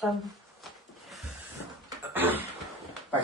Thank you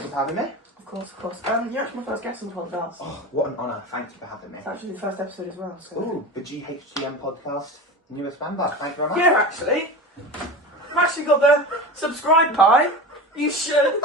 for having me. Of course. You're actually my first guest on the podcast. Oh, what an honour. Thank you for having me. It's actually the first episode as well. So. Ooh, the Gthm podcast, newest member. Thank you very much. Yeah, actually. I've actually got the subscribe pie. You should.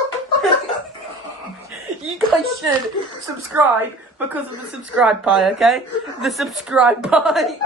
You guys should subscribe because of the subscribe pie, okay? The subscribe pie.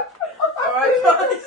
Alright, guys.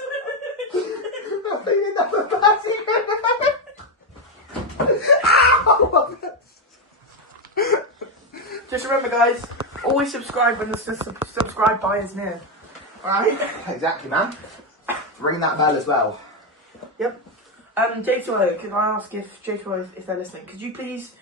Just remember, guys, always subscribe when the subscribe pie is near. Alright? Exactly, man. Ring that bell as well. Yep. J2O, can I ask if J2O, if they're listening, could you please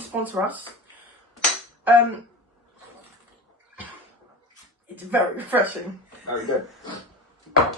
sponsor us? It's very refreshing. Very good.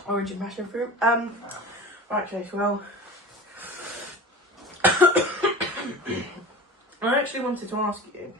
Orange and passion fruit. Right, J2O. I actually wanted to ask you,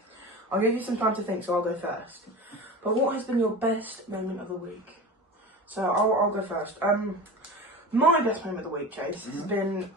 I'll give you some time to think, so I'll go first. But what has been your best moment of the week? So I'll go first. My best moment of the week, Chase, has been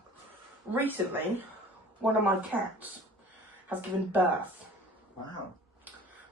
recently. One of my cats has given birth. Wow.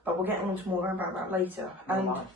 But we'll get on to more about that later. And life.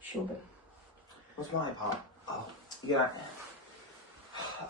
Sure. What's my part? Oh, yeah.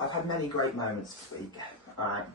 I've had many great moments this week. Alright.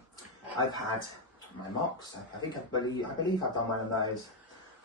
I've had my mocks. I believe I've done one of those.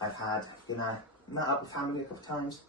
I've had, met up with family a couple of times.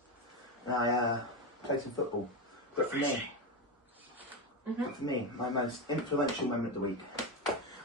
And I played some football. But for me, my most influential moment of the week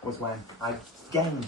was when I gained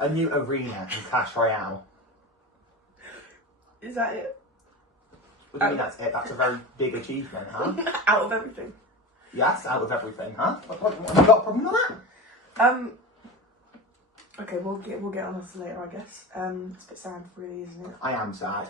a new arena in Clash Royale. Is that it? What do you mean that's it? That's a very big achievement, huh? Out of everything. Yes, out of everything, huh? Have you got a problem with that? Okay, we'll get on this later, I guess. It's a bit sad, really, isn't it? I am sad.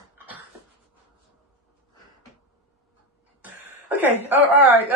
Okay, alright,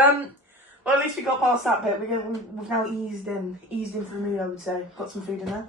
well, at least we got past that bit. We've now eased into the mood, I would say. Got some food in there.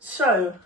So,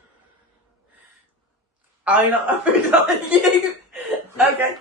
I know you. Okay,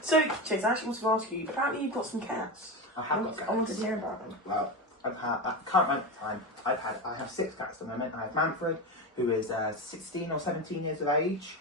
so, Chase, I actually wanted to ask you, apparently you've got some cats. I have got cats. I wanted to hear about them. Well, I can't remember the time. I have 6 cats at the moment. I have Manfred, who is 16 or 17 years of age.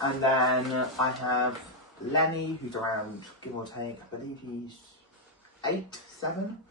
And then I have Lenny, who's around, give or take, I believe he's 7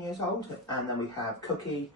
years old. And then we have Cookie.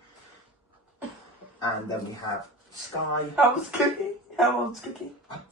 And then we have Sky. How old's Cookie? I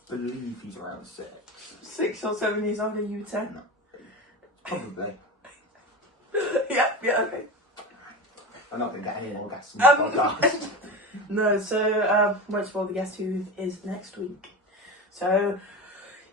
believe he's around 6. 6 or 7 years older, you would say? No, probably. yeah, okay. I'm not going to get any more guests on the podcast. No, so, wait for the guest who is next week. So,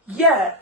yeah,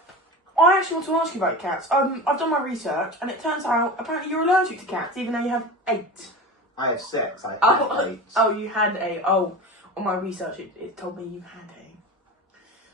I actually want to ask you about cats. I've done my research, and it turns out, apparently you're allergic to cats, even though you have 8. I have 6. I have 8. Oh, you had 8. Oh, on my research, it told me you had 8.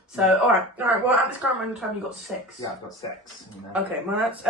So, alright, well, at this current moment in time, you got 6. Yeah, I've got 6. Okay, well, that's,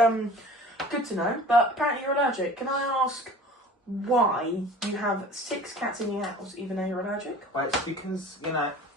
good to know, but apparently you're allergic. Can I ask why you have 6 cats in your house, even though you're allergic? Well, it's because,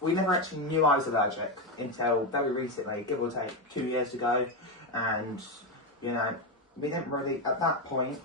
we never actually knew I was allergic until very recently, give or take 2 years ago. And, we didn't really, at that point,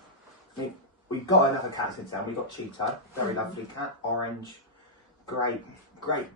we got another cat since then. We got Cheetah, very lovely cat, orange, great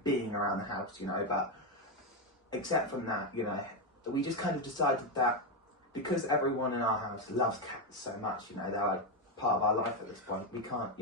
being around the house, but except from that, we just kind of decided that because everyone in our house loves cats so much, they're like part of our life at this point, we can't,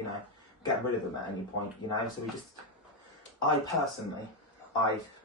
get rid of them at any point, so I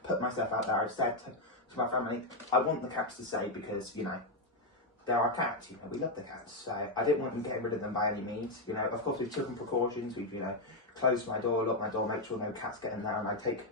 put myself out there. I said to my family, I want the cats to stay because, they're our cats, we love the cats, so I didn't want them getting rid of them by any means, of course we've taken precautions, we've, closed my door, locked my door, make sure no cats get in there, and I take,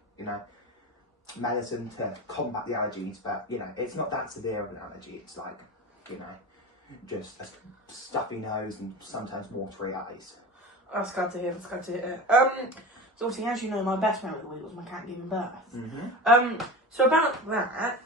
medicine to combat the allergies, but, it's not that severe of an allergy, it's like, just a stuffy nose and sometimes watery eyes. That's glad to hear, so obviously, as you know, my best moment of the week was my cat giving birth. So about that,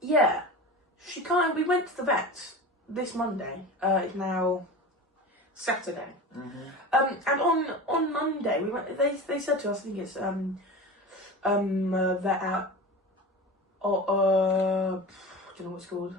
yeah, we went to the vet this Monday, it's now Saturday, and on Monday, we went, they said to us, I think it's, vet out, do you know what it's called?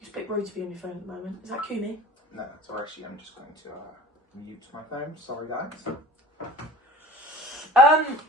Just pick Rotoby on your phone at the moment. Is that Kumi? No, so actually I'm just going to mute my phone. Sorry, guys.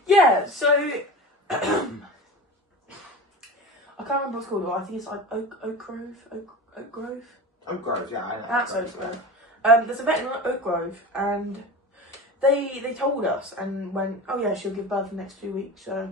Yeah, so I can't remember what it's called. I think it's like Oak Grove. Oak Grove. Oak Grove, yeah, I know. That's Oak Grove. There's a vet in Oak Grove, and they told us and went, oh yeah, she'll give birth in the next 2 weeks. So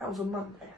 that was on Monday.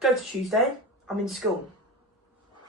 Go to Tuesday. I'm in school.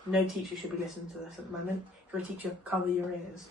No teacher should be listening to this at the moment. If you're a teacher, cover your ears.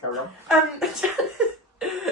Carry on.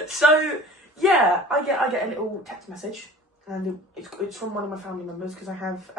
So yeah, I get a little text message, and it's from one of my family members because I have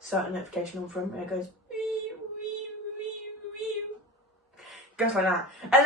certain notification on from, and it goes goes like that, and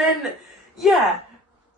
then yeah.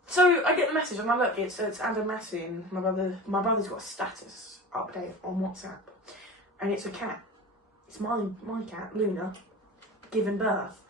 So I get the message and I look, it's Adam Massey, and my brother's got a status update on WhatsApp, and it's a cat. It's my cat, Luna, giving birth.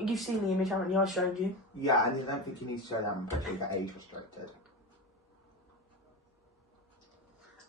You've seen the image, haven't you? I showed you. Yeah, and I don't think you need to show that one picture, they're age restricted.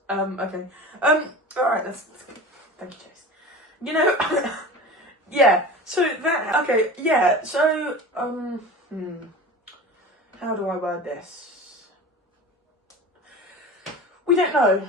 Okay. Alright, that's good. Thank you, Chase. You know, yeah, so that, okay, yeah, so, how do I word this? We don't know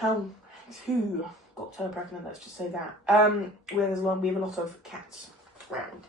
who got her pregnant, let's just say that. We have a lot of cats around.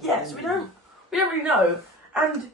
Yeah, so we don't really know, and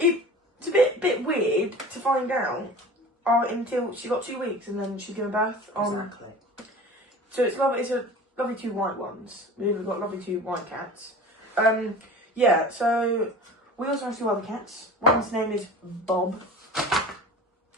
it's a bit weird to find out until she got 2 weeks and then she's given birth on. Exactly. So it's a lovely 2 white ones. We've got lovely 2 white cats. Yeah. So we also have 2 other cats. One's name is Bob.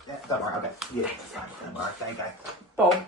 Yeah, don't worry. Okay. Yeah, fine. Don't worry. There you go. Bob.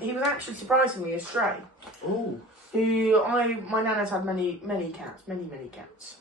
He was actually surprisingly a stray. Ooh. My nana's had many cats.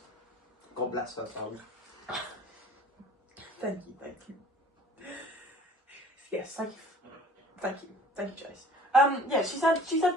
God bless her soul. Thank you. Yes, thank you, Chase. Yeah, she's had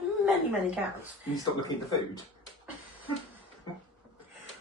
many cats. Can you stop looking at the food?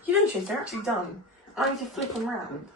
You know, Chase, they're actually done. I need to flip them round.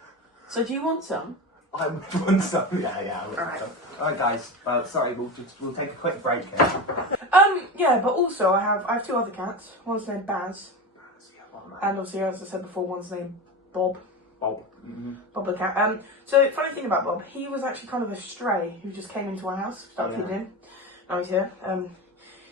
So do you want some? I would want some. Yeah. Alright, guys. Sorry, we'll take a quick break here. Yeah, but also I have 2 other cats. One's named Baz, and obviously, as I said before, one's named Bob. Bob. Mm-hmm. Bob the cat. So funny thing about Bob, he was actually kind of a stray who just came into our house, started feeding him. Now he's here.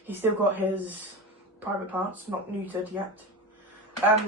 He's still got his private parts, not neutered yet.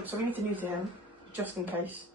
So we need to neuter him, just in case.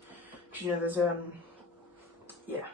Because, you know, there's, yeah.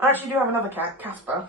I actually do have another cat, Casper.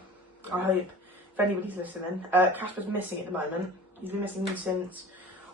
I hope, if anybody's listening. Casper's missing at the moment. He's been missing since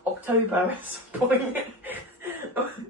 October at some point.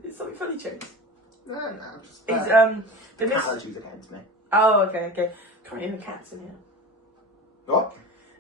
It's something funny, Chase. No, just... He's, been missing... allergies against me. Oh, okay. Can't even cats in here. What?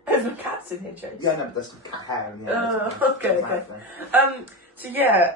There's no cats in here, Chase. Yeah, no, but there's some cat hair in here. Okay. So yeah,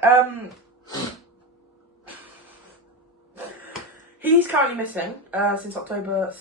he's currently missing, since October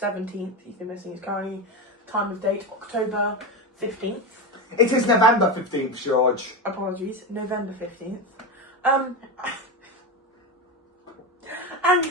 17th, he's been missing. He's currently, time of date, October 15th. It is November 15th, George. Apologies, November 15th. And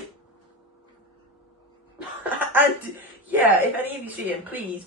yeah, if any of you see him, please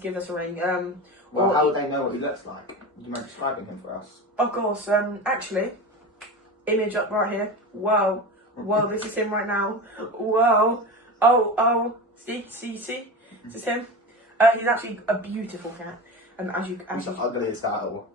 give us a ring. Well, how would they know what he looks like? Do you mind describing him for us? Of course, actually, image up right here. Whoa, this is him right now. Whoa, oh, see, this is him. He's actually a beautiful cat, and as you He's the ugliest out.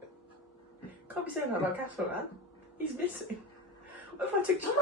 can't be saying that about Casper, man. He's missing. What if I took Cheeto?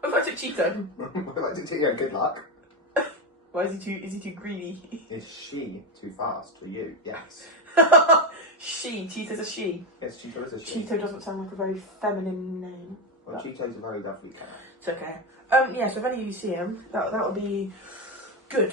What if I took Cheeto? What if I took Cheeto? Good luck. Why is he too greedy? Is she too fast for you? Yes. Cheeto's a she. Yes, Cheeto is a she. Cheeto doesn't sound like a very feminine name. Well, Cheeto's a very lovely cat. It's okay. Yeah, so if any of you see him, that would be good.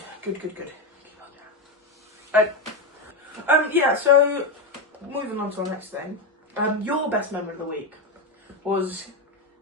Yeah, so moving on to our next thing. Your best moment of the week was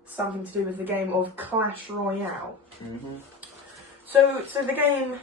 something to do with the game of Clash Royale. Mm-hmm. So the game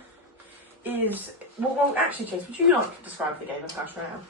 is... Well, actually, Chase, would you like to describe the game of Clash Royale?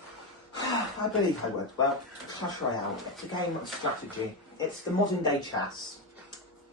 I believe I would. Well, Clash Royale, it's a game of strategy. It's the modern day chess.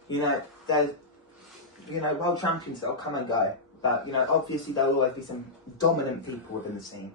You know, there's, world champions that'll come and go. But, obviously there will always be some dominant people within the scene.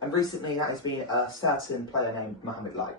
And recently that has been a certain player named Mohamed Light.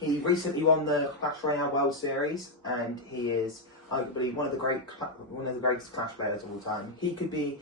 He recently won the Clash Royale World Series, and he is arguably one of the greatest Clash players of all time. He could be,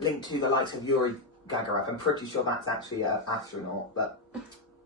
linked to the likes of Yuri Gagarin. I'm pretty sure that's actually an astronaut, but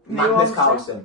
Magnus Carlsen.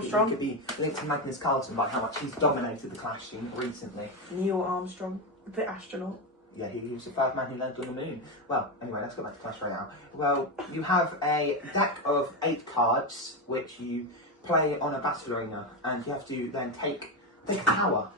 He could be linked to Magnus Carlsen by how much he's dominated the Clash scene recently. Neil Armstrong, the astronaut. Yeah, he was the first man who landed on the moon. Well, anyway, let's go back to Clash Royale. Well, you have a deck of 8 cards, which you play on a battle arena, and you have to then take a tower.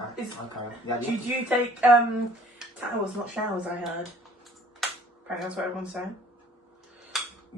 Okay. Yeah, do you take towers, not showers? I heard. Apparently, that's what everyone's saying.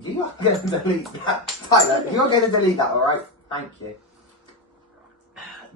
You are going to delete that, Tyler. You're going to delete that, all right? Thank you.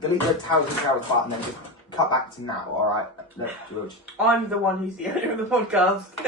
Delete the towers and showers part, and then just cut back to now, all right? Look, George. I'm the one who's the owner of the podcast.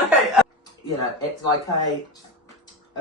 Okay. It's like a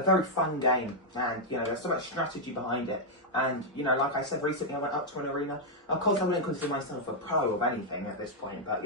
very fun game, and there's so much strategy behind it. And like I said recently, I went up to an arena. Of course, I wouldn't consider myself a pro of anything at this point, but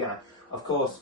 of course,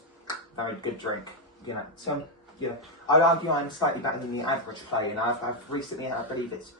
very good drink. I'd argue I'm slightly better than the average player. I've recently had, I believe it's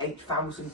8,000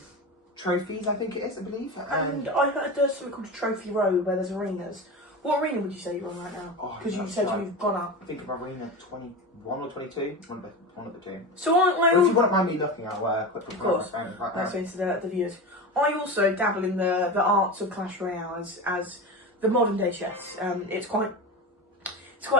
trophies. I think it is. I believe. And I heard there's something called Trophy Row where there's arenas. What arena would you say you're on right now? Because you said you've gone up. I think I'm arena 21 or 22. One of the two. So if you wouldn't mind me looking, I'll quickly. Of course. That's into the viewers. I also dabble in the arts of Clash Royale as the modern day chess. It's quite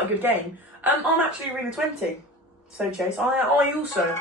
a good game. I'm actually arena 20. So Chase, I also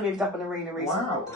moved up an arena recently. Wow.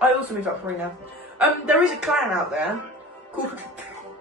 I also moved up arena. There is a clan out there called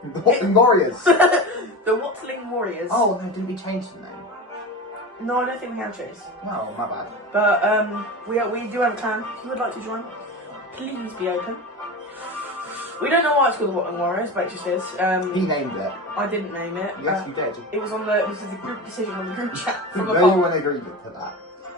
the Watling Warriors. The Watling Warriors. Oh, no, didn't we change the name? No, I don't think we have Chase. Oh, my bad. But we do have a clan. If you would like to join, please be open. We don't know why it's called the Watling Warriors, but it just is. He named it. I didn't name it. Yes, you did. It was the group decision on the group chat. From no one agreed to that.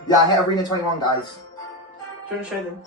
Yeah, I hit arena 21, guys. Do you want to show them?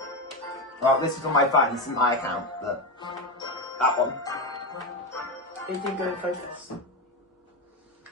Well, this is on my phone. This is my account. That one. It didn't go in focus.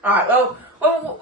Alright, well, we'll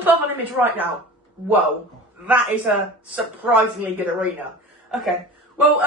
put up an image right now. Whoa, that is a surprisingly good arena. Okay, well,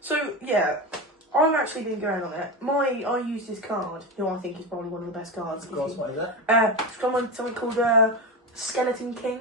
so yeah, I've actually been going on it. I used this card, who I think is probably one of the best cards. Of course, what is it? It's got something called Skeleton King.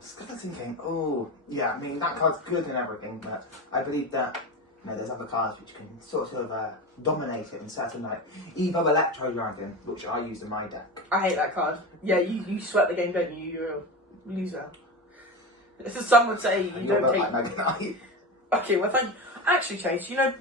Skeleton King. Oh, yeah. I mean, that card's good and everything, but I believe that there's other cards which can sort of dominate it in certain, like Evo Electro Dragon, which I use in my deck. I hate that card. Yeah, you sweat the game, don't you? You're a loser. Some would say you don't take. Like Okay, well, thank you. Actually, Chase, you're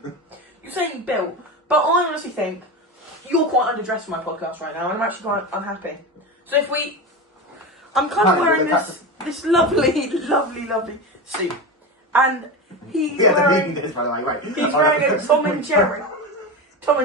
saying built, but I honestly think you're quite underdressed for my podcast right now, and I'm actually quite unhappy. So I'm kind of wearing this lovely suit, and he's wearing this, by the way. Wait. He's wearing a Tom and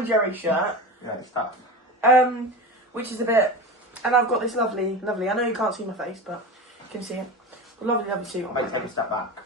Jerry shirt. Yeah, it's tough. Which is a bit, and I've got this lovely. I know you can't see my face, but you can see it. A lovely suit on. Take a step back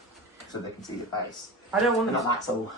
so they can see your face. I don't want. Not that tall.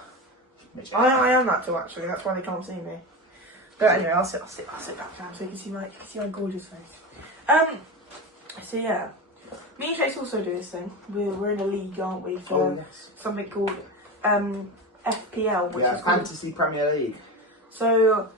I am that tall actually. That's why they can't see me. But anyway, I'll sit back down so you can see my gorgeous face. So yeah, me and Chase also do this thing. We're in a league, aren't we? For yes. Something called FPL, which is Fantasy Premier League. So,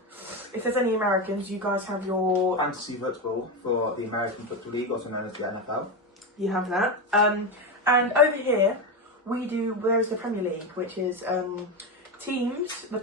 if there's any Americans, you guys have your fantasy football for the American Football League, also known as the NFL. You have that. And over here, there's the Premier League, which is the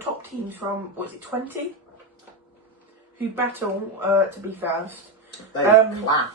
top teams from, 20? Who battle to be first. They clash.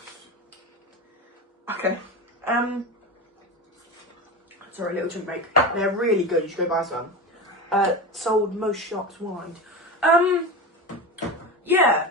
Okay. Sorry, little drink break. They're really good. You should go buy some. Sold most shops wide. Yeah.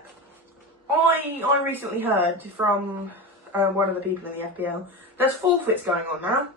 I recently heard from one of the people in the FPL. There's forfeits going on now.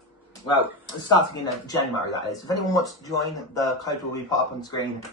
Well, starting in January, that is. If anyone wants to join, the code will be put up on screen.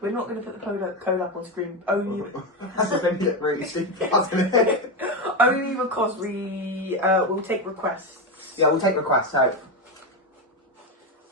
We're not going to put the code up on screen. Only. That's going to get really stupid. Only because we will take requests. Yeah, we'll take requests. So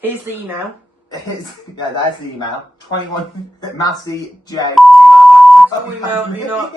Here's the email. Yeah, there's the email. 21 Massey J. Oh, email, you're not.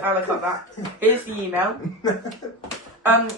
I'll cut that. Here's the email.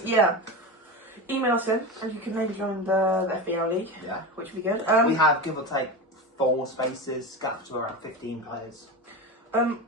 Yeah. Email us in, and you can maybe join the FBL League. Yeah. Which would be good. We have, give or take, 4 spaces, gapped to around 15 players.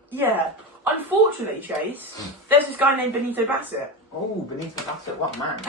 Yeah. Unfortunately, Chase, there's this guy named Benito Bassett. Oh, Benito Bassett, what a man.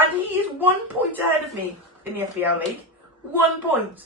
And he is 1 point ahead of me in the FBL League. 1 point.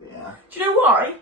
Yeah. Do you know why?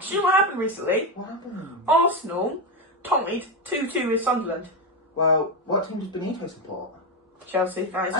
Do you know what happened recently? What happened? Arsenal tied 2-2 with Sunderland. Well, what team does Benito support? Chelsea, that is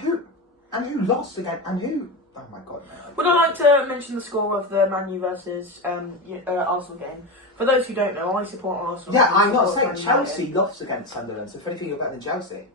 true. And who lost again? And who? Oh my god, no. Would I like to mention the score of the Man U versus Arsenal game? For those who don't know, I support Arsenal. Yeah, I'm not support saying Man Chelsea United. lost against Sunderland, so if anything, you're better than Chelsea.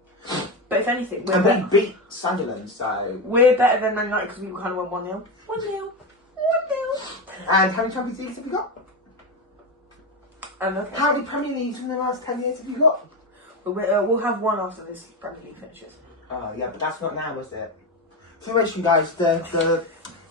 But if anything, And we beat Sunderland, so... we're better than Man United because we kind of won 1-0. 1-0. 1-0. And how many Champions Leagues have you got? Okay. How many Premier Leagues in the last 10 years have you got? We'll have one after this Premier League finishes. Oh, yeah, but that's not now, is it? Situation, guys, the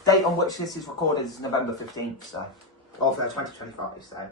date on which this is recorded is November 15th, so... Of 2025, so...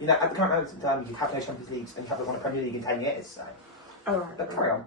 You know, at the current moment in time, you have no Champions Leagues and you haven't won a Premier League in 10 years, so... Alright. But carry on.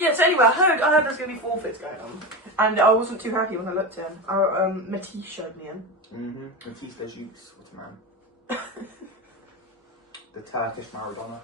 Yeah, so anyway, I heard there's going to be forfeits going on. And I wasn't too happy when I looked in. Matisse showed me in. Mm-hmm. Matisse Lejoux, what a man. The Turkish Maradona.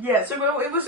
Yeah, so it was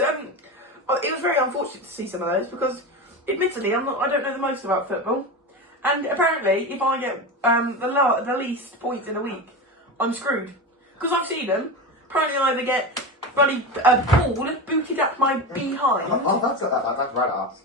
very unfortunate to see some of those because, admittedly, I don't know the most about football, and apparently, if I get the least points in a week, I'm screwed because I've seen them. Apparently, I either get bloody ball booted up my behind. Oh, that's right ass.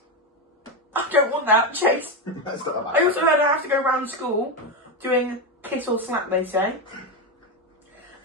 I don't want that, Chase. That's not I also heard I have to go around school doing kiss or slap, they say.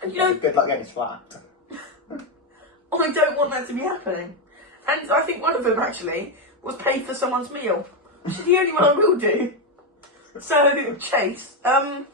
And you know, good luck getting slapped. I don't want that to be happening. And I think one of them actually was pay for someone's meal, which is the only one I will do. So, Chase, I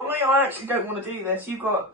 actually don't want to do this. You've got,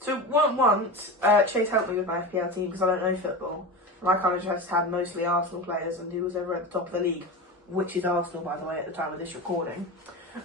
so once Chase helped me with my FPL team because I don't know football. And I kind of just had mostly Arsenal players and who was ever at the top of the league, which is Arsenal, by the way, at the time of this recording.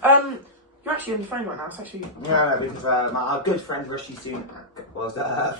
You're actually on your phone right now. It's actually... No, because our good friend Rishi Sunak was... our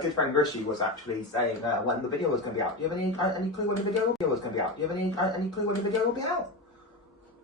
good friend Rishi was actually saying when the video was going to be out. Do you have any clue when the video was going to be out? Do you have any clue when the video will be out?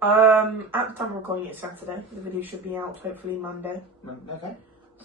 At the time of recording, it's Saturday. The video should be out hopefully Monday. Okay.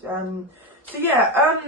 So yeah,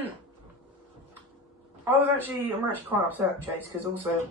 I'm actually quite upset, Chase, because also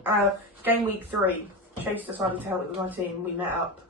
game week 3, Chase decided to help with my team. We met up.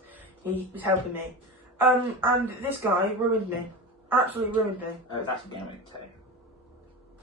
He was helping me. And this guy ruined me. Absolutely ruined me. Oh, it's actually game week 2.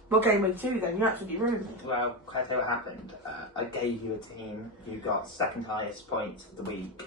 Well, game week 2 then, you absolutely ruined me. Well, can I tell you what happened? I gave you a team who got second highest points of the week,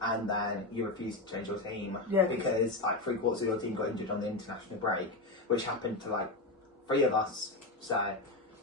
and then you refused to change your team because like 3/4 of your team got injured on the international break, which happened to like 3 of us. So,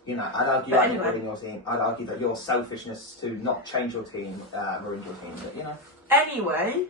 you know, I'd argue I'm building your team. I'd argue that your selfishness to not change your team ruined your team. But you know. Anyway,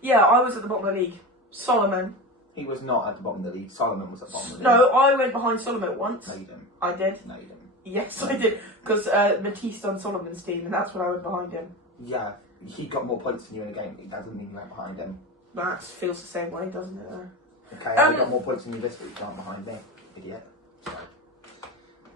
yeah, I was at the bottom of the league. Solomon. He was not at the bottom of the league. Solomon was at the bottom of the league. No, I went behind Solomon once. No, you didn't. I did. No, you didn't. Yes, I did. Because Matisse on Solomon's team, and that's when I went behind him. Yeah, he got more points than you in a game week. That doesn't mean you went behind him. That feels the same way, doesn't it? Okay, I got more points than you this week. You aren't behind me, idiot. Sorry.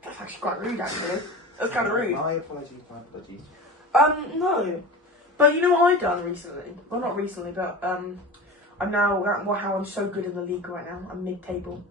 That's actually quite rude, actually. That's kind of rude. My apologies, my apologies. No. But you know what I've done recently? Well, not recently, but I'm now how I'm so good in the league right now. I'm mid-table.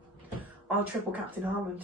I'm triple captain Haaland.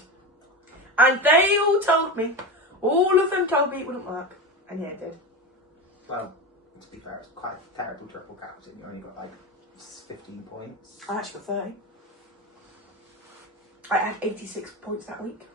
And they all of them told me it wouldn't work. And yeah, it did. Well, to be fair, it's quite a terrible triple captain. You only got like 15 points. I actually got 30. I had 86 points that week.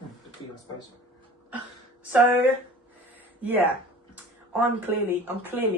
Good for you, I suppose. So, yeah. I'm clearly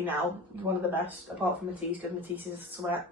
now one of the best, apart from Matisse, because Matisse is a sweat,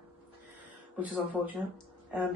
which is unfortunate.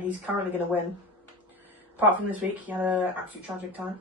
He's currently going to win. Apart from this week, he had an absolute tragic time.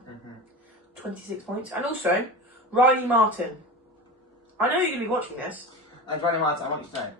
26 points. And also, Riley Martin. I know you're going to be watching this. And Riley Martin, I want you to know,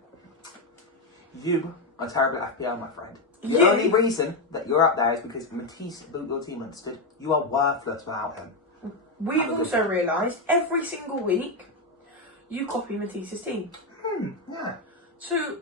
you are terrible at FPL, my friend. The only reason that you're up there is because Matisse built your team understood you are worthless without him. We've also realised every single week you copy Matisse's team. Yeah. So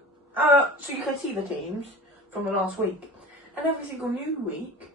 you can see the teams from the last week. And every single new week,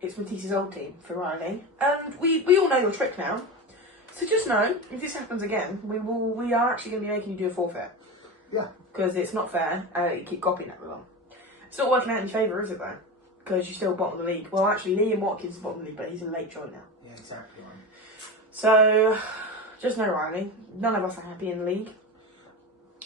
it's Matisse's old team for Riley. And we all know your trick now. So just know, if this happens again, we are actually going to be making you do a forfeit. Yeah. Because it's not fair. You keep copying everyone. It's not working out in your favour, is it, though? Because you're still bottom of the league. Well, actually, Liam Watkins is bottom of the league, but he's a late joiner now. Yeah, exactly. So, just know, Riley, none of us are happy in the league.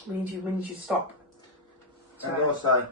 We need you to stop. So, and also,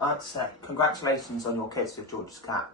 I have to say, congratulations on your kiss with George's cat.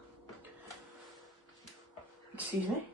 Excuse me?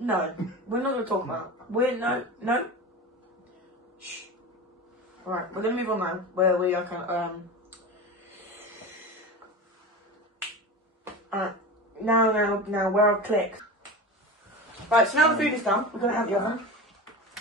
No, we're not going to talk about it. No. Shh. Alright, we're going to move on now, where we are kind of, now, where I've clicked. Right, so now the food is done, we're going to have the oven.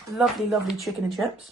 Lovely, lovely chicken and chips.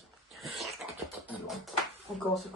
Of course.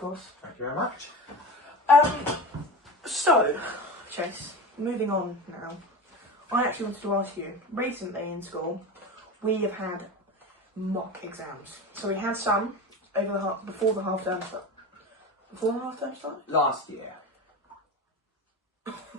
Thank you very much. So, Chase, moving on now. I actually wanted to ask you, recently in school, we have had mock exams. So we had some before the half term started. Before the half term started? Last year.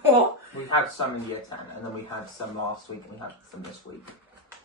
What? We had some in year 10, and then we had some last week, and we had some this week.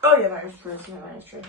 Oh yeah, that is true. Yeah, that is true.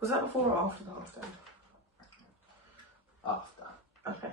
Was that before or after the half term? After. Okay.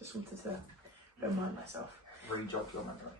Just wanted to remind myself. Re-jog your memory.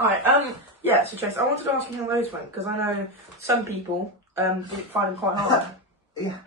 Alright, yeah, so Chase, I wanted to ask you how those went, because I know some people find them quite hard. Yeah.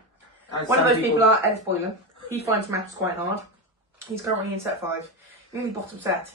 And One of those people are Ed Boylan. He finds maths quite hard. He's currently in set 5, nearly bottom set.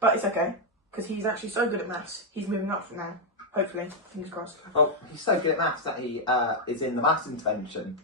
But it's okay, because he's actually so good at maths, he's moving up from now. Hopefully, fingers crossed. Oh, he's so good at maths that he is in the maths intervention.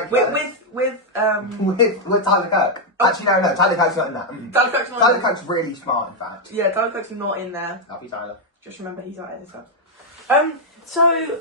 with Tyler Kirk. Oh. Actually, no, Tyler Kirk's not in that. Tyler Kirk's really smart, in fact. Yeah, Tyler Kirk's not in there. Love you, Tyler. Just remember he's our editor. So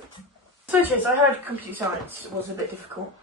Chase, I heard computer science was a bit difficult.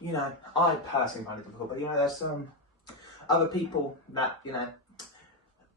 You know, I personally find it difficult, but you know, there's some other people that, you know,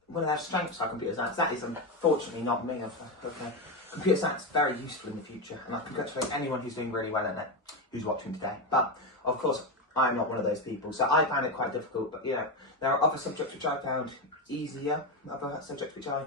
one of their strengths are computer science. That is unfortunately not me. Okay. Computer science is very useful in the future, and I congratulate anyone who's doing really well in it, who's watching today. But, of course, I'm not one of those people, so I find it quite difficult. But, you know, there are other subjects which I found easier, other subjects which I,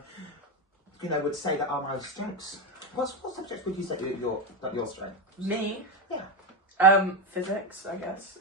you know, would say that are my strengths. What subjects would you say are your strengths? Me? Yeah. Physics, I guess.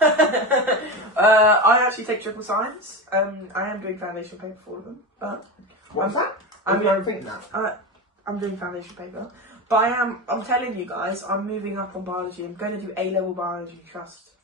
I actually take triple science. I am doing foundation paper for them, but what's that? I'm doing that. I'm doing foundation paper, but I'm telling you guys, I'm moving up on biology. I'm going to do A-level biology, trust.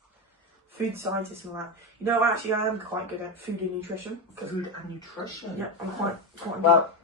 Food scientist and all that. You know, actually, I am quite good at food and nutrition. Food and nutrition? Yeah, I'm quite well,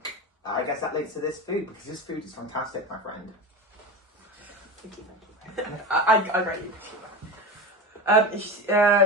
I guess that leads to this food, because this food is fantastic, my friend. Thank you. I greatly appreciate that.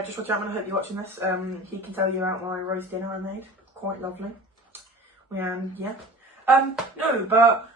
Just watch out when I hope you're watching this. He can tell you about my roast dinner I made. Quite lovely. Yeah. No, but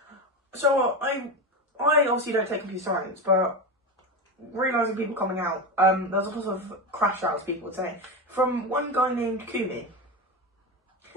so I obviously don't take computer science, but realising people coming out, there's a lot of crash outs people would say. From one guy named Kumi.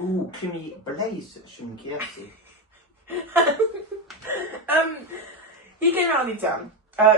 Ooh, Kumi Blaze Shunkiesi. He came out of the exam.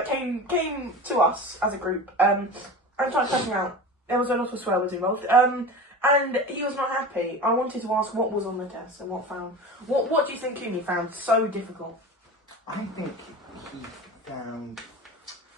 Came to us as a group and tried cutting out. There was a lot of swear words involved. And he was not happy. I wanted to ask what was on the test and what found. What do you think Kumi found so difficult? I think he found.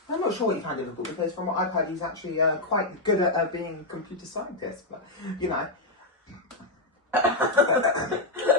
I'm not sure what he found difficult, because from what I've heard, he's actually quite good at being a computer scientist. But you know,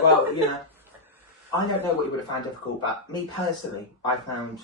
well, you know, I don't know what he would have found difficult. But me personally, I found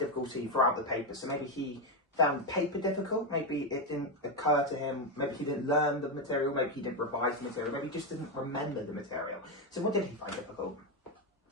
difficulty throughout the paper. So maybe he found the paper difficult, maybe it didn't occur to him, maybe he didn't learn the material, maybe he didn't revise the material, maybe he just didn't remember the material. So what did he find difficult?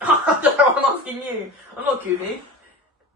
I'm asking you. I'm not Kumi.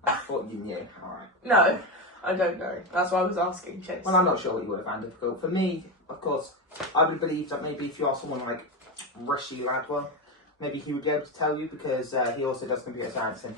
I thought you knew. Alright. No, I don't know. That's why I was asking, Chase. Well, I'm not sure what you would have found difficult. For me, of course, I would believe that maybe if you ask someone like Rishi Ladwell, maybe he would be able to tell you, because he also does computer science, and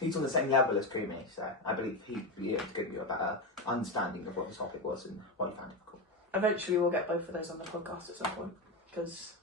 he's on the same level as Creamy, so I believe he'd be able to give you a better understanding of what the topic was and what he found difficult. Eventually, we'll get both of those on the podcast at some point, because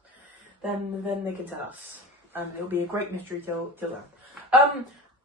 then they can tell us, and it'll be a great mystery till then.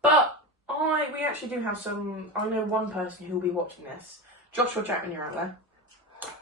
But we actually do have some. I know one person who will be watching this. Joshua Chapman, you're out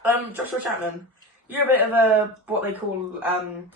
there. Joshua Chapman, you're a bit of a what they call a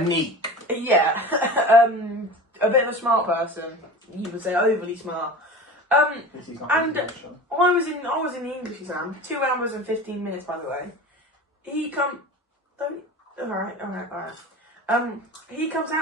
neek. Yeah, a bit of a smart person. You would say overly smart. And I was in the English exam, 2 hours and 15 minutes, by the way. He comes out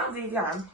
of the exam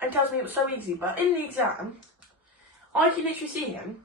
and tells me it was so easy. But in the exam, I can literally see him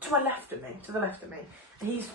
to the left of me, and he's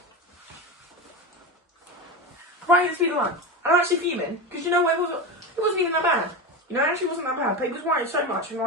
right at the speed of light. And I'm actually fuming because it wasn't even that bad. It actually wasn't that bad. But he was writing so much, and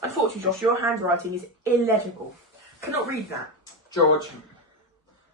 unfortunately, Josh, your handwriting is illegible. Cannot read that. George,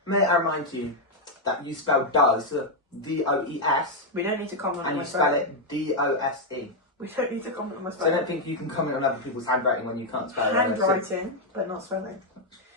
may I remind you that you spell does D-O-E-S. We don't need to comment on my spelling. And you spell it D-O-S-E. We don't need to comment on my So I spelling. don't think you can comment on other people's handwriting when you can't spell it. Handwriting, but not spelling.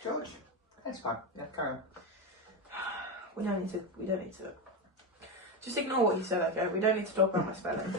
George, that's fine. Yeah, carry on. We don't need to. Just ignore what you said, okay? We don't need to talk about my spelling.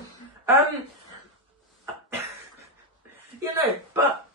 But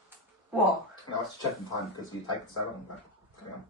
what? No, I was just checking time because you've taken so long, but carry on.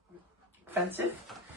Offensive.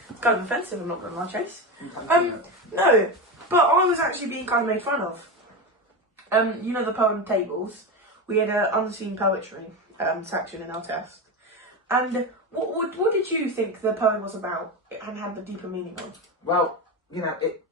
It's kind of offensive, I'm not going to lie, Chase. No, but I was actually being kind of made fun of. The poem tables. We had an unseen poetry section in our test. And what did you think the poem was about and had the deeper meaning on? Well, it...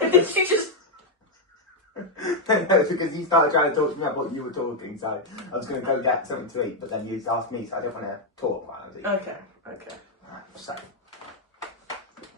Did you just... No, it's because you started trying to talk to me about what you were talking, so I was going to go get something to eat, but then you asked me, so I didn't want to talk while I was eating. Okay. Right, so,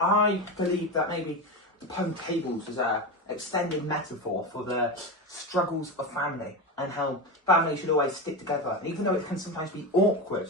I believe that maybe the poem tables is a extended metaphor for the struggles of family and how family should always stick together. And even though it can sometimes be awkward,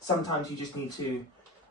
sometimes you just need to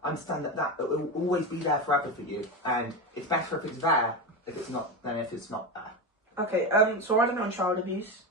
understand that it will always be there forever for you. And it's better if it's there, if it's not, than if it's not there. Okay, so I don't know on child abuse.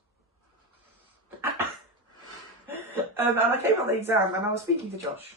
And I came out of the exam and I was speaking to Josh.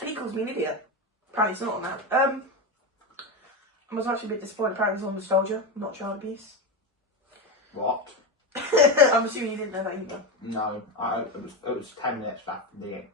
And he calls me an idiot. Apparently it's not on that. I was actually a bit disappointed. Apparently it's on nostalgia, not child abuse. What? I'm assuming you didn't know that either. No, it was 10 minutes back from the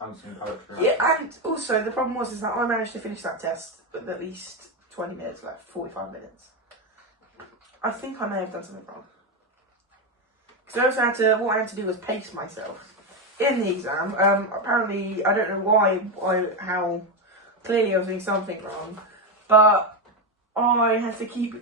unseen poetry. Yeah, and also the problem was that I managed to finish that test with at least 20 minutes, like 45 minutes. I think I may have done something wrong. Because I also what I had to do was pace myself in the exam. Apparently, I don't know how clearly I was doing something wrong, but I had to keep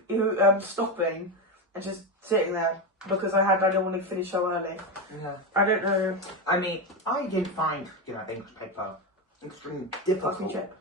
stopping and just sitting there because I didn't want to finish so early. Yeah. I don't know. I mean, I did find, English paper extremely difficult. Pass me a chip.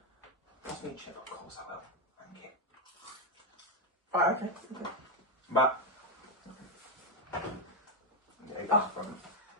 Pass me a chip, of course I will. Thank you. Right, okay. But,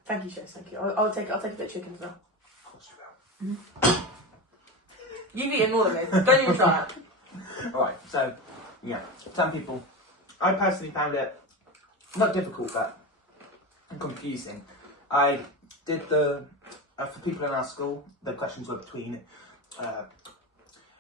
Thank you, Chase. Thank you. I'll take a bit of chicken as well. Of course you will. You've eaten more than me. Don't even try it. Alright, so, yeah, some people, I personally found it not difficult, but confusing. I did for people in our school, the questions were between,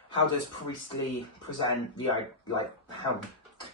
how does Priestley present how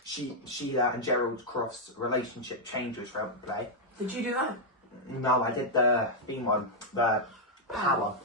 Sheila and Gerald Croft's relationship changes throughout the play. Did you do that? No, I did the theme one, the power.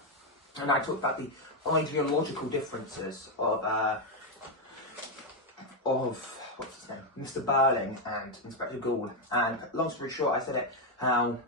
And I talked about the ideological differences of what's his name? Mr. Burling and Inspector Gould. And long story short, I said it how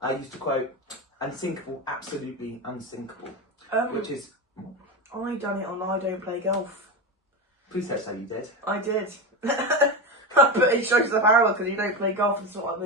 I used to quote, "Unsinkable, absolutely unsinkable," which is. I done it on I Don't Play Golf. Please don't say you did. I did. But it shows the power because you don't play golf. It's not like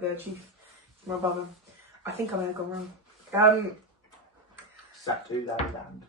the chief from above him. I think I may have gone wrong. Set 2, that'll be damned.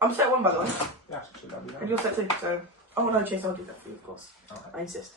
I'm set 1, by the way. Yeah, actually, that'll be damned. And you're set 2, so... Oh no, Chase, I'll do that for you, of course. Okay. I insist.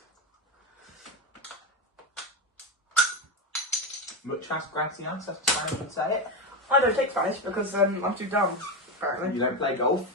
Muchas gracias, that's the Spanish would say it. I don't take Spanish because I'm too dumb, apparently. You don't play golf?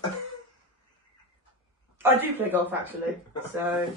I do play golf, actually, so...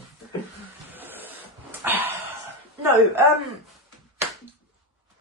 No,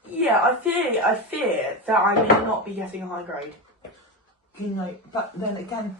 Yeah, I fear that I may not be getting a high grade. You know, but then again,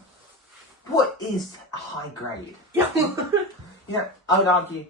what is a high grade? Yeah. You know, I would argue,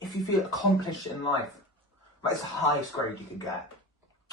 if you feel accomplished in life, that's the highest grade you could get.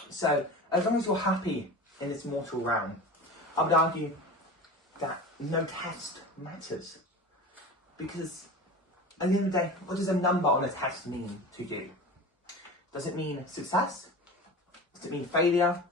So, as long as you're happy in this mortal realm, I would argue that no test matters. Because at the end of the day, what does a number on a test mean to you? Does it mean success? Does it mean failure?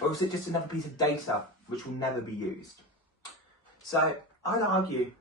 Or is it just another piece of data which will never be used? So, I'd argue,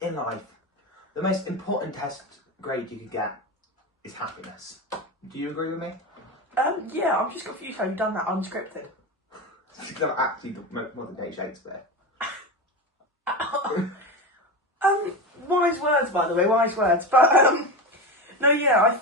in life, the most important test grade you could get is happiness. Do you agree with me? Yeah, I'm just confused how you've done that unscripted. Because I'm actually modern day Shakespeare. Wise words, by the way, wise words. But, no, yeah, I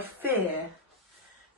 fear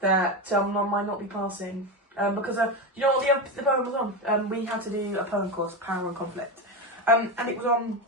that I might not be passing. Because, you know what the poem was on? We had to do a poem course, Power and Conflict. And it was on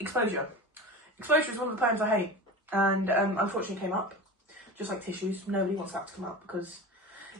exposure. Exposure is one of the poems I hate. And, unfortunately came up. Just like tissues, nobody wants that to come up because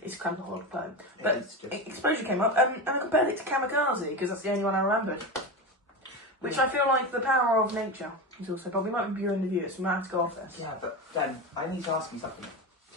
it's kind of a horrible poem. But exposure came up, and I compared it to Kamikaze because that's the only one I remembered. Which I feel like the power of nature is also, but we might be viewing the viewers, so we might have to go off this. Yeah, but then I need to ask you something.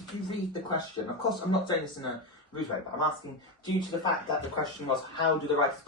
Did you read the question? Of course, I'm not saying this in a rude way, but I'm asking due to the fact that the question was, how do the writers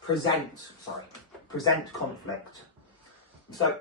present conflict? So,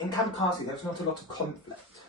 in Kamikaze, there's not a lot of conflict,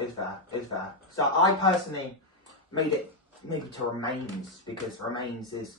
is there? So I personally made it maybe to Remains, because Remains is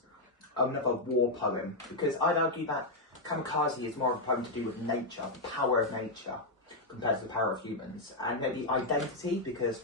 another war poem, because I'd argue that Kamikaze is more of a poem to do with nature, the power of nature, compared to the power of humans, and maybe identity, because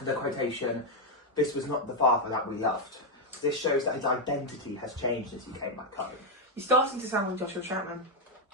the quotation, "This was not the father that we loved." This shows that his identity has changed as he came back home. You're starting to sound like Joshua Chapman,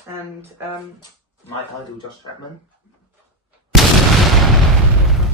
and My idol, Josh Chapman.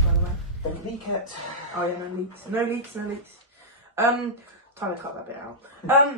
by the way. Don't leak it. Oh yeah, no leaks. Tyler cut that bit out. I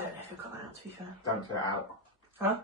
don't know if he'll cut that out, to be fair. Don't put it out. Huh?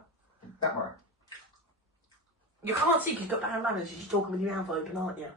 Don't worry. You can't see because you've got bad manners. You're just talking with your mouth open, aren't you?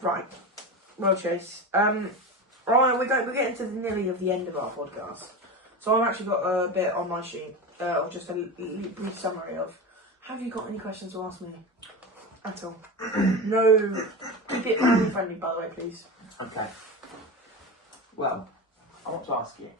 Right. Well, Chase. Right, we're getting to nearly of the end of our podcast. So I've actually got a bit on my sheet, of just a brief summary of, have you got any questions to ask me? At all. No. Keep it family friendly, by the way, please. Okay. Well, I want to ask you,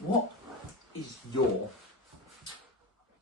what is your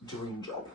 dream job?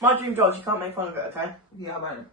My dream job, you can't make fun of it, okay? Yeah, I won't.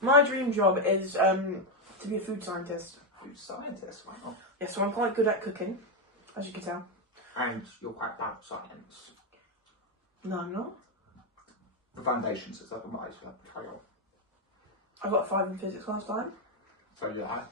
My dream job is to be a food scientist. Food scientist, wow. Yeah, so I'm quite good at cooking, as you can tell. And you're quite bad at science. No, I'm not. The foundations is up, I might as well carry on. I got a 5 in physics last time. So yeah,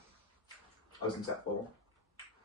I was in set 4.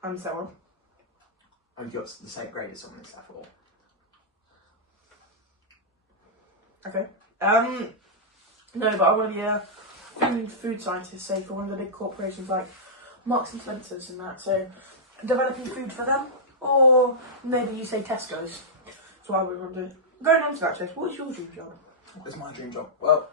And so on. And you got the same grade as someone in set 4. Okay. No, but I want to be a food scientist, say, for one of the big corporations like Marks and Spencer's and that. So, developing food for them, or maybe you say Tesco's. That's what I would want to do. Going on to that, Chase, what is your dream job? What is my dream job? Well,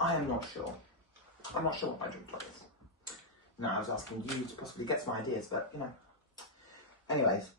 I am not sure. I'm not sure what my dream job is. No, I was asking you to possibly get some ideas, but you know. Anyways,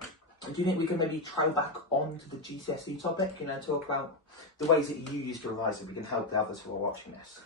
do you think we can maybe trail back onto the GCSE topic? You know, talk about the ways that you use to revise so we can help the others who are watching this.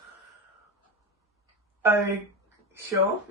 Sure.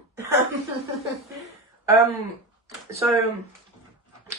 So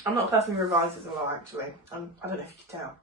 I'm not a person who revises a lot, actually. I don't know if you can tell,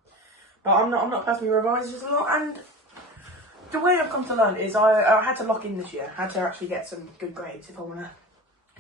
but I'm not a person who revises a lot. And the way I've come to learn is I had to lock in this year. I had to actually get some good grades if I want to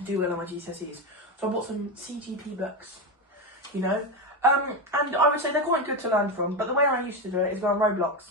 do well on my GCSEs. So I bought some CGP books, you know. And I would say they're quite good to learn from. But the way I used to do it is go on Roblox.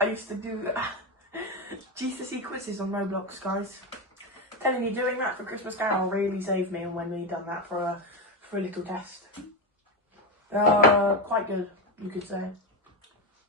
I used to do GCSE quizzes on Roblox, guys. Telling you, doing that for Christmas Carol really saved me when we done that for a little test. Quite good, you could say.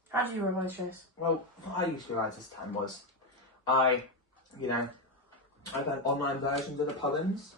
How did you revise, Chase? Well, what I used to revise this time was, I found online versions of the poems.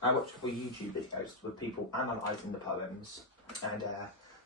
I watched a couple of YouTube videos with people analysing the poems, And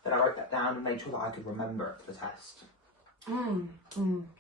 then I wrote that down and made sure that I could remember it for the test.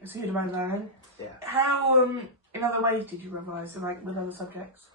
It's a good amount of learning. Yeah. How, in other ways did you revise, like with other subjects?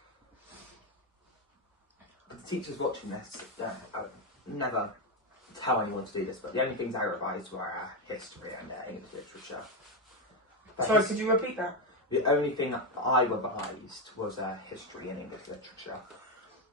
But the teachers watching this, I would never tell anyone to do this, but the only things I revised were history and English literature. But Sorry, could you repeat that? the only thing I revised was history and English literature.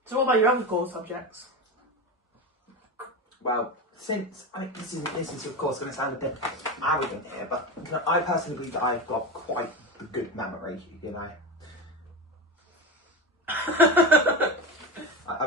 So what about your other core subjects? Well, since this is of course going to sound a bit arrogant here, but I personally believe that I've got quite a good memory. You know, I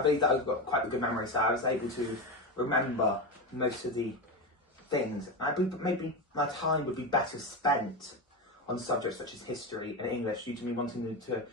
believe that I've got quite a good memory, so I was able to remember most of the things. I believe that maybe my time would be better spent on subjects such as history and English, due to me wanting to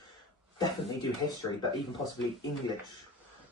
definitely do history, but even possibly English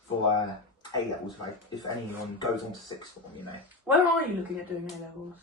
for A-levels, like if anyone goes on to sixth form, you know. Where are you looking at doing A-levels?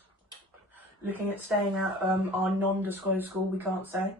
Looking at staying at our non-disclosed school we can't say?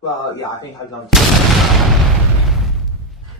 Well, yeah, I think I'd like to...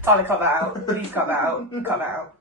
Tyler, cut that out. Please cut that out. Cut that out.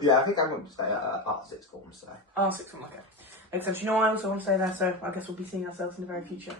Yeah, I think I want to stay at our sixth form, so... Our sixth form, okay. Makes sense. You know, I also want to stay there, so I guess we'll be seeing ourselves in the very future.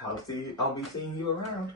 I'll be seeing you around.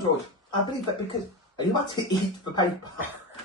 George, I believe that because... Are you about to eat the paper?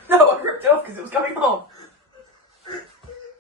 No, I ripped it off because it was coming off.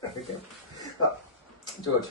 Okay. But, George,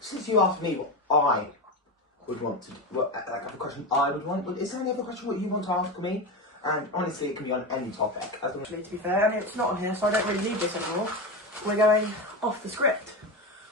since you asked me what I would want to... like a question I would want, is there any other question what you want to ask me? And honestly, it can be on any topic. Actually, to be fair, and it's not on here, so I don't really need this anymore. We're going off the script.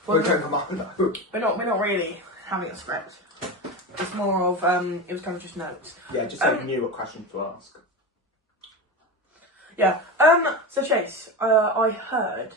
We're going commando. We're not really having a script. It's more of it was kind of just notes. Yeah, just so you knew what questions to ask. Yeah. So Chase, I heard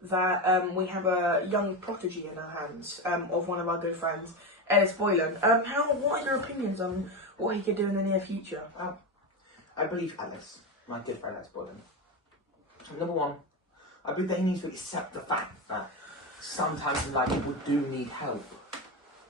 that we have a young prodigy in our hands of one of our good friends, Ellis Boylan. What are your opinions on what he could do in the near future? I believe Ellis, my good friend Ellis Boylan. Number one, I believe that he needs to accept the fact that sometimes in life people do need help.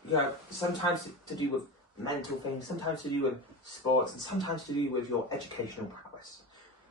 You know, sometimes to do with mental things, sometimes to do with sports, and sometimes to do with your educational prowess.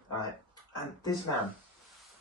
Alright? And this man,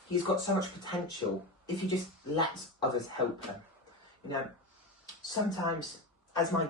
he's got so much potential if he just lets others help him. You know, sometimes, as my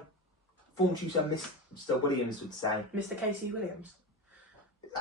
form tutor, Mr. Williams would say... Mr. Casey Williams.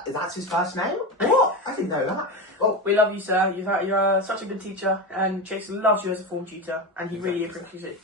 That's his first name? What? I didn't know that. Well, we love you, sir. You're such a good teacher, and Chase loves you as a form tutor, and he exactly.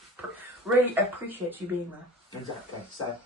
really appreciates you being there. Exactly. So,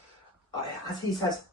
as he says,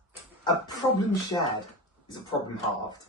a problem shared is a problem halved.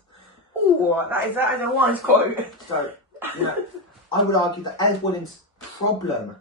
Oh, that is a wise quote. So, you know, I would argue that Ellis Williams' problem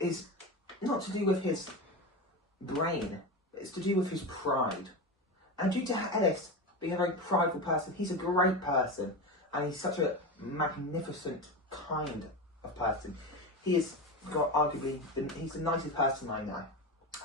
is not to do with his brain, it's to do with his pride. And due to Ellis being a very prideful person, he's a great person, and he's such a magnificent kind of person. He is arguably he's the nicest person I know,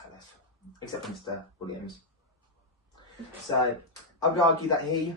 Ellis, except Mr. Williams. So I would argue that he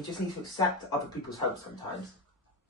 just needs to accept other people's help sometimes.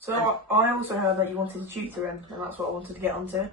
So I also heard that you wanted to tutor him, and that's what I wanted to get onto.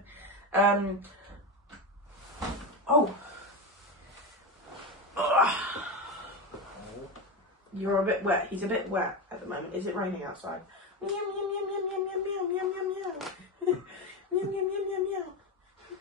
You're a bit wet. He's a bit wet at the moment. Is it raining outside? Meow meow meow meow meow meow meow meow meow meow meow meow meow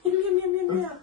meow meow meow meow.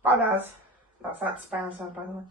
Bye, Baz. That's that sparrow sound, by the way.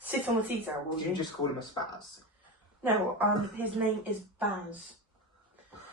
Sit on the tea towel, will you? Did you just call him a spaz? No, his name is Baz.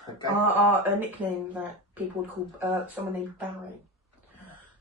Okay. A nickname that people would call someone named Barry.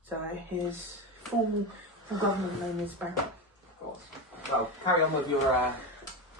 So his full government name is Barry. Of course. Well, carry on with your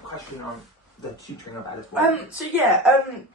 question on the tutoring of Ellis. So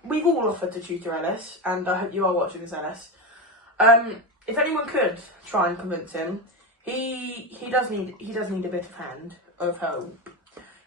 we've all offered to tutor Ellis, and I hope you are watching this, Ellis. If anyone could try and convince him, he does need a bit of hand of help.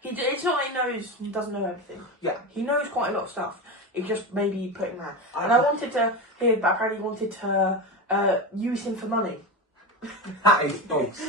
It's not like he doesn't know everything. Yeah. He knows quite a lot of stuff. It's just maybe putting that. And I wanted to hear that apparently he wanted to use him for money. That is false.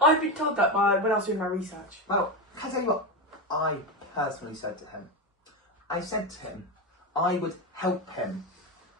I've been told that when I was doing my research. Well, can I tell you what I personally said to him? I said to him, I would help him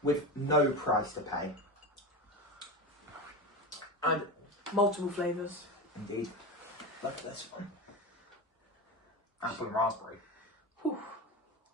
with no price to pay. And Multiple flavours. Indeed. Love this one. Apple and raspberry. Whew.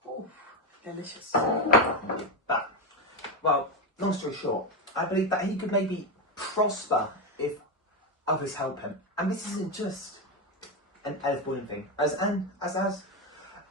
Oh, delicious. But, well, long story short, I believe that he could maybe prosper if others help him. And this isn't just an Ellis Boylan thing. As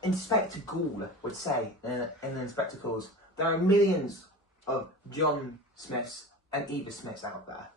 Inspector Gould would say in the Inspector Calls, there are millions of John Smiths and Eva Smiths out there.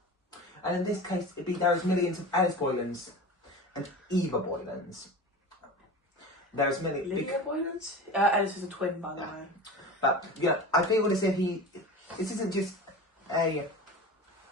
And in this case, there's millions of Ellis Boylans and Eva Boylans. There's millions. Lydia Boylans? Ellis is a twin, by the way. But yeah, I feel as if this isn't just a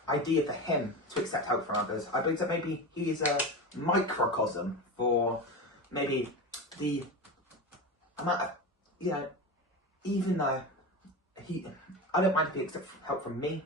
idea for him to accept help from others. I believe that maybe he is a microcosm for maybe the amount of, even though I don't mind if he accepts help from me,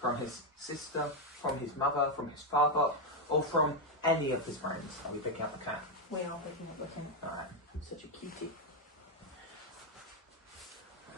from his sister, from his mother, from his father, or from any of his friends. Are we picking up the cat? We are picking up the cat. Alright. Such a cutie.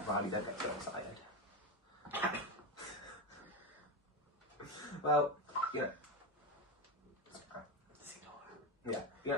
Riley, don't get too excited. Well,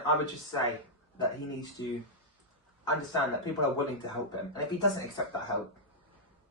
I would just say that he needs to understand that people are willing to help him. And if he doesn't accept that help,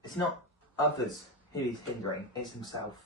it's not others who he's hindering, it's himself.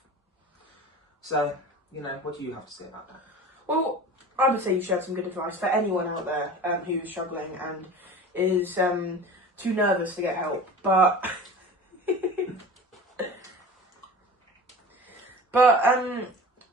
So, what do you have to say about that? Well, I would say you shared some good advice for anyone out there who's struggling and is too nervous to get help. But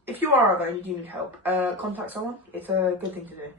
if you are out there and you do need help, contact someone. It's a good thing to do,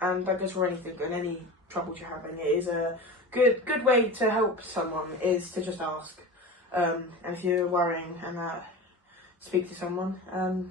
and that goes for anything and any troubles you're having. It is a good way to help someone is to just ask. And if you're worrying and speak to someone,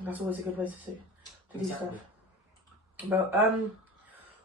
that's always a good way to do stuff. But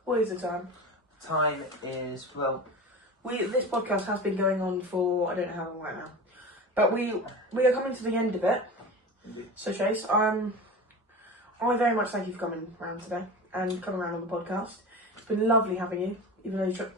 what is the time? Time is this podcast has been going on for I don't know how long right now, but we are coming to the end of it. Indeed. So Chase, I very much thank you for coming around today and coming around on the podcast. It's been lovely having you, even though you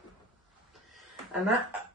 and that.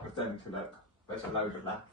I don't need to look. There's a load of that.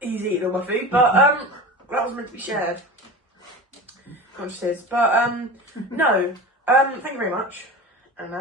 He's eating all my food, but that was meant to be shared. Conscious, but no. Thank you very much, and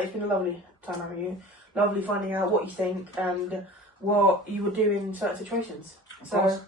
it's been a lovely time having you. Lovely finding out what you think and what you would do in certain situations. So,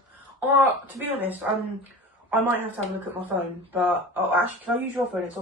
to be honest, I might have to have a look at my phone, but actually, can I use your phone? It's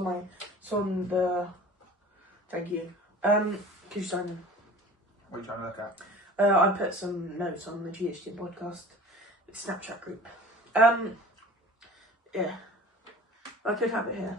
on the. Thank you. Could you sign in? What are you trying to look at? I put some notes on the Gthm podcast Snapchat group. Yeah, I could have it here.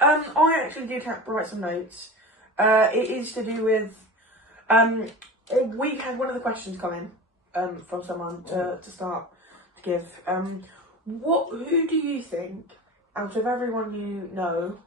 I actually did write some notes. It is to do with. We had one of the questions come in from someone to start to give. Who do you think, out of everyone you know,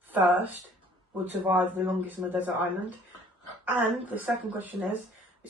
first would survive the longest on a desert island? And the second question is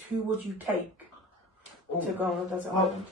who would you take to go on a desert island?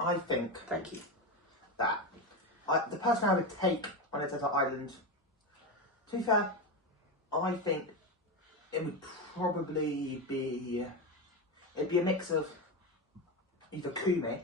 I think. Thank you. That the person I would take on a desert island. To be fair, I think it would probably be. It'd be a mix of either Kumi,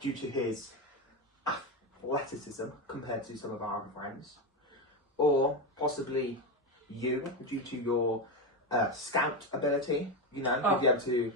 due to his athleticism compared to some of our other friends, or possibly you, due to your scout ability. You'd be able to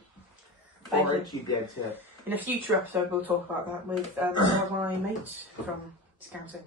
forage, you'd be able to. In a future episode, we'll talk about that with one of my mates from scouting.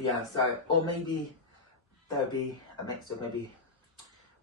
Yeah, so, or maybe there would be a mix of maybe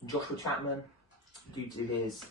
Joshua Chapman, due to his,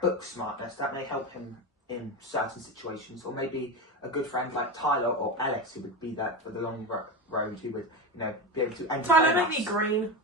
book smartness, that may help him in certain situations, or maybe a good friend like Tyler or Alex, who would be there for the long road, who would, be able to entertain Tyler, make me green.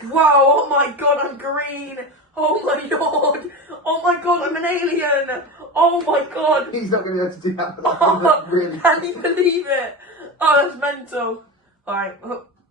Whoa, oh my god, I'm green. Oh my god. Oh my god, I'm an alien. Oh my god. He's not going to be able to do that, but that's really. Can you believe it? Oh, that's mental. Alright,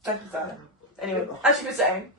thank you, Tyler. Anyway, as you were saying.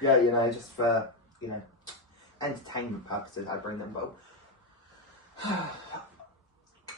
Yeah, just for, entertainment purposes, I bring them both.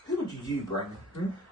Who would you bring?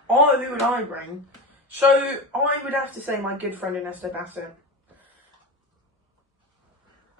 Oh, who would I bring? So, I would have to say my good friend Ernesto Bassett.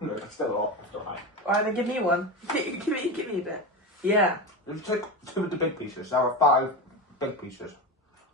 No, that's still a lot. That's all right. Alright, then give me one. give me a bit. Yeah. Let's take 2 of the big pieces. There are 5 big pieces.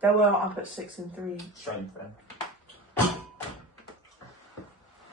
They were up at 6 and 3. Same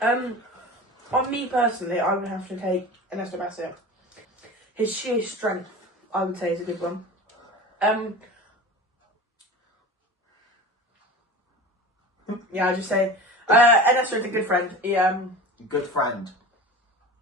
thing. On me personally, I would have to take Ernesto Bassett. His sheer strength, I would say, is a good one. Yeah, I just say Ernesto is a good friend. He Good friend.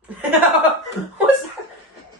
What's that?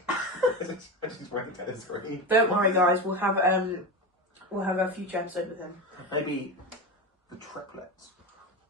I just went to his screen. Don't worry, guys. We'll have a future episode with him. Maybe the triplets.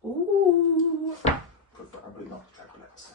Ooh. Preferably not the triplets.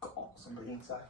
Got somebody inside.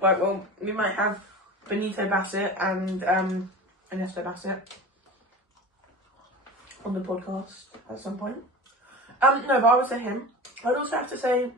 Right, well, we might have Benito Bassett and Ernesto Bassett on the podcast at some point. No, but I would say him. I'd also have to say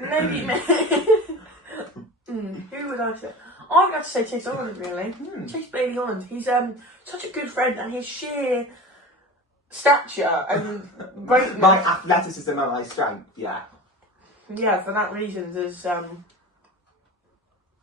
maybe who would I say? I would have to say Chase Holland, really. Chase Bailey Holland. He's such a good friend, and his sheer stature and greatness. My athleticism and my strength, yeah. Yeah, for that reason, there's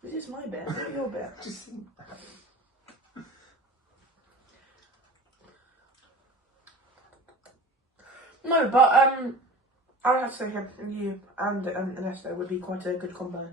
this is my bit. What your bit? Just No, but I would have to say him and you and Ernesto would be quite a good combo.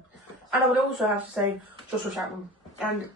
And I would also have to say Joshua Chapman. And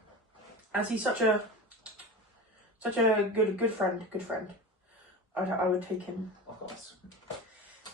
as he's such a good friend, I would take him. of course.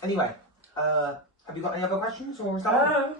Anyway, have you got any other questions, or is that all?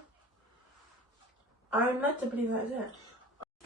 I'm led to believe that is it.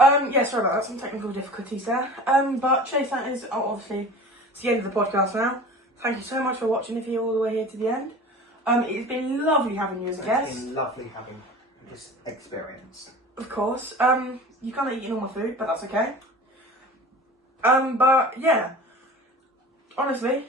Yeah, sorry about that, some technical difficulties there. But Chase, that is obviously it's the end of the podcast now. Thank you so much for watching if you're all the way here to the end. It's been lovely having you as a guest. It's been lovely having this experience. Of course. You can't eat all my food, but that's okay. But yeah, honestly,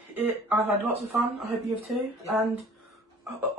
I've had lots of fun. I hope you have too. Yeah. And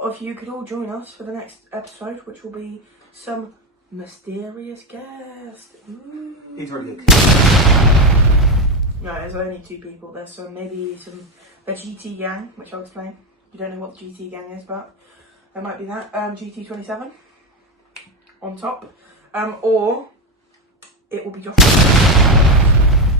if you could all join us for the next episode, which will be some mysterious guest. Ooh. He's really good. No, there's only 2 people. There's the GT gang, which I'll explain. You don't know what the GT gang is, but there might be that. GT27 on top. Or it will be Joshua,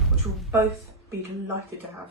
which we'll both be delighted to have.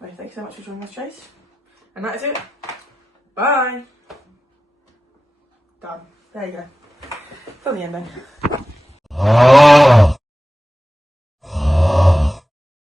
Anyway, thanks so much for joining us, Chase. And that is it. Bye. Done. There you go. Till the ending.